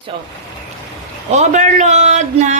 So, overload na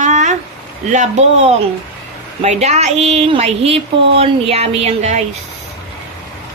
labong. May daing, may hipon. Yummy yan, guys.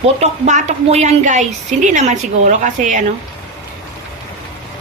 Putok-batok mo yan, guys. Hindi naman siguro kasi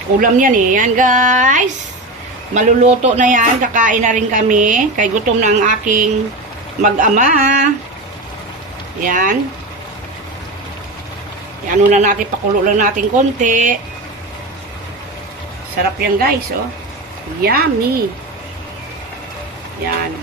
ulam yan eh. Yan, guys. Maluluto na yan. Kakain na rin kami. Kay gutom na ang aking mag-ama. Yan. Yan, na natin, pakulo lang natin konti. Sarap yan, guys, oh. Yummy. Yan.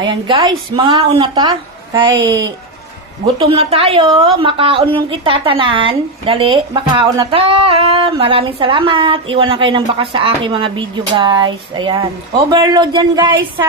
Ayan, guys, mga unata. Kay gutom na tayo. Makaon yung kita tanan. Dali, makaon na ta. Maraming salamat. Iwan lang kayo ng bakas sa aking mga video, guys. Ayan. Overload yan, guys, sa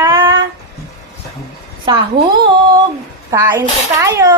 sahog. Kain po tayo.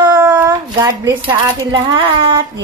God bless sa atin lahat. Yan.